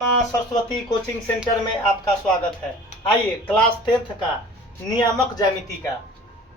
माँ Saraswati coaching centre में आपका स्वागत है। आइए क्लास 10th का नियामक ज्यामिति का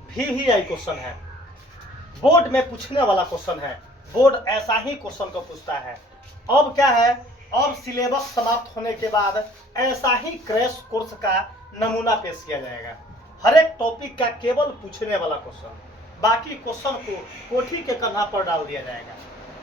VVI क्वेश्चन है। बोर्ड में पूछने वाला क्वेश्चन है। बोर्ड ऐसा ही क्वेश्चन को पूछता है। अब क्या है, अब सिलेबस समाप्त होने के बाद ऐसा ही क्रैश कोर्स का नमूना पेश किया जाएगा। हर एक टॉपिक का केवल पूछने वाला क्वेश्चन, बाकी क्वेश्चन को कोठी के कन्हा पर डाल दिया जाएगा।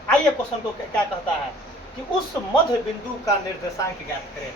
आइए क्वेश्चन को क्या कहता है कि उस मध्य बिंदु का निर्देशांक ज्ञात करें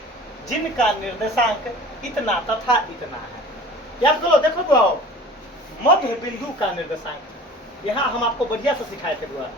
जिनका निर्देशांक इतना तथा इतना है। याद करो, देखो बुआ, मध्य बिंदु का निर्देशांक यहाँ हम आपको बढ़िया से सिखाए थे बुआ,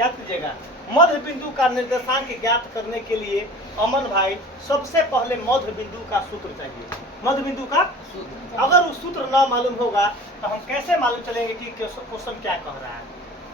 याद कीजिएगा। मध्य बिंदु का निर्देशांक ज्ञात करने के लिए अमन भाई सबसे पहले मध्य बिंदु का सूत्र चाहिए। मध्य बिंदु का सूत्र, अगर वो सूत्र न मालूम होगा तो हम कैसे मालूम चलेंगे कि क्वेश्चन क्या कह रहा है।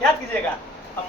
याद कीजिएगा,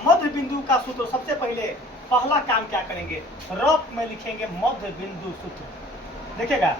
मध्य बिंदु का सूत्र सबसे पहले पहला काम क्या करेंगे, रफ में लिखेंगे मध्य बिंदु सूत्र। देखिएगा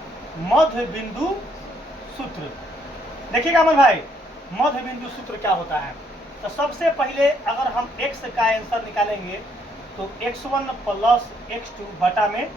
मध्य बिंदु सूत्र, देखिएगा अमन भाई मध्य बिंदु सूत्र क्या होता है। तो सबसे पहले अगर हम x का आंसर निकालेंगे तो x1 प्लस x2 बटा में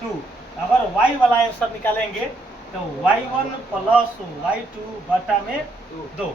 2। अगर y वाला आंसर निकालेंगे तो y1 प्लस y2 बटा में 2।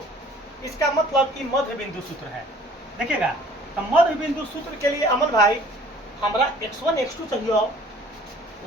इसका मतलब कि मध्य बिंदु सूत्र है। देखिएगा, तो मध्य बिंदु सूत्र के लिए अमन भाई हमारा x1 x2 चाहिए,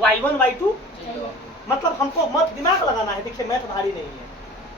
y1 y2 चाहिए। मतलब हमको मध्य दिमाग लगाना है। देखिए मैथ भारी नहीं है।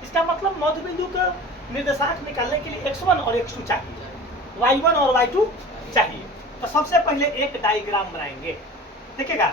इसका मतलब मध्य बिंदु का निर्देशांक निकालने के लिए x1 और x2 चाहिए, y1 और y2 चाहिए। तो सबसे पहले एक डायग्राम बनाएंगे। देखिएगा,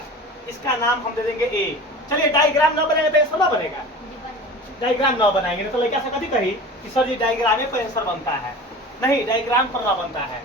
इसका नाम हम दे देंगे A। चलिए डायग्राम ना बनेगा तो आंसर ना बनेगा, डायग्राम ना बनाएंगे तो लड़का से कभी कही कि सर जी डायग्राम पर आंसर बनता है, नहीं डायग्राम पर ना बनता है।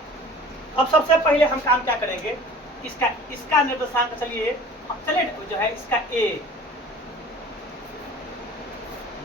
अब सबसे पहले हम काम क्या करेंगे, इसका निर्देशांक चलिए जो है इसका A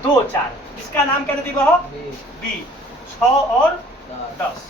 2 4, इसका नाम क्या दे दी B 6 और 10।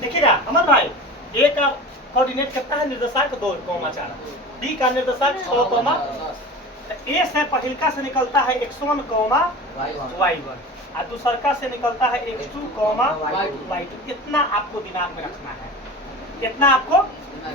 देखिएगा अमन भाई, A का कोऑर्डिनेट कितना है, निर्देशांक 2, 4। B का निर्देशांक 6, A से पहिलका से निकलता है x1, y1 और दूसरका से निकलता है x2, y2। इतना आपको दिमाग में रखना है, इतना आपको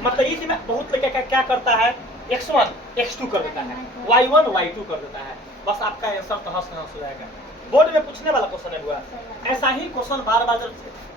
मतलब ये दिमाग बहुत लड़का क्या करता है, x1 x2 कर देता है, y1 y2 कर देता है, बस आपका आंसर तहस नहस हो जाएगा। बोर्ड में पूछने वाला क्वेश्चन है हुआ। ऐसा ही क्वेश्चन बार बार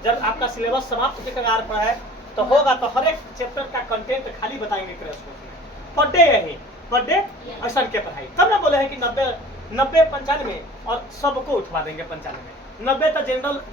जब आपका सिलेबस समाप्त के कगार पर है तो होगा, तो हर एक चैप्टर का कंटेंट खाली बताएंगे क्रैश कोर्स में। पर डे यही पर डे ऐसा के पढ़ाई, तब ना बोले हैं कि 90 95 और सबको उठवा देंगे 95। 90 तो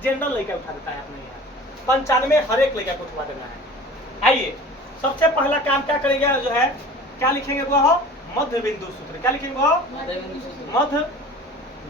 जनरल लड़का उठा देता है अपने यहाँ, 95 हर एक लड़का को उठवा देना है। आइए सबसे पहला काम क्या करेंगे, जो है क्या लिखेंगे वो हो मध्य बिंदु सूत्र। क्या लिखेंगे वो मध्य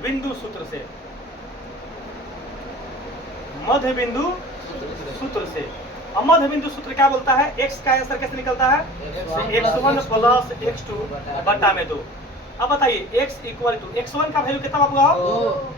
बिंदु सूत्र से, मध्य बिंदु सूत्र से। और मध्य बिंदु सूत्र क्या बोलता है, x का आंसर कैसे निकलता है, x1 प्लस x2 बटा में 2। अब बताइए x इक्वल टू x1 का वैल्यू कितना होगा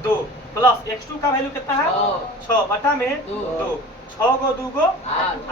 2 प्लस x2 का वैल्यू कितना है 6 बटा में 2। 6 को 2 को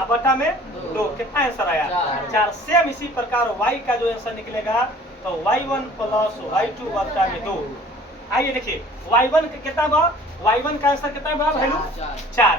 बटा में 2, कितना आंसर आया 4। सेम इसी प्रकार y का जो आंसर निकलेगा तो y1 प्लस y2 बटा में 2। आइए देखिए y1 कितना हुआ, y1 का आंसर कितना हुआ वैल्यू 4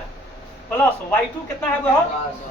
प्लस y2 कितना है वो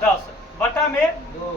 10 बटा में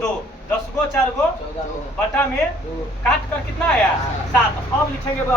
2। 10 को 4 को बटा में काट कर कितना आया 7। अब लिखेंगे वो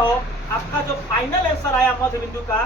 आपका जो फाइनल आंसर आया मध्य बिंदु का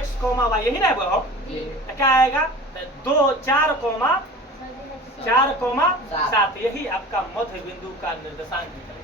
x, y, यही ना वो क्या आएगा 2 4, 4, 7। यही आपका मध्य बिंदु का निर्देशांक निकलेगा।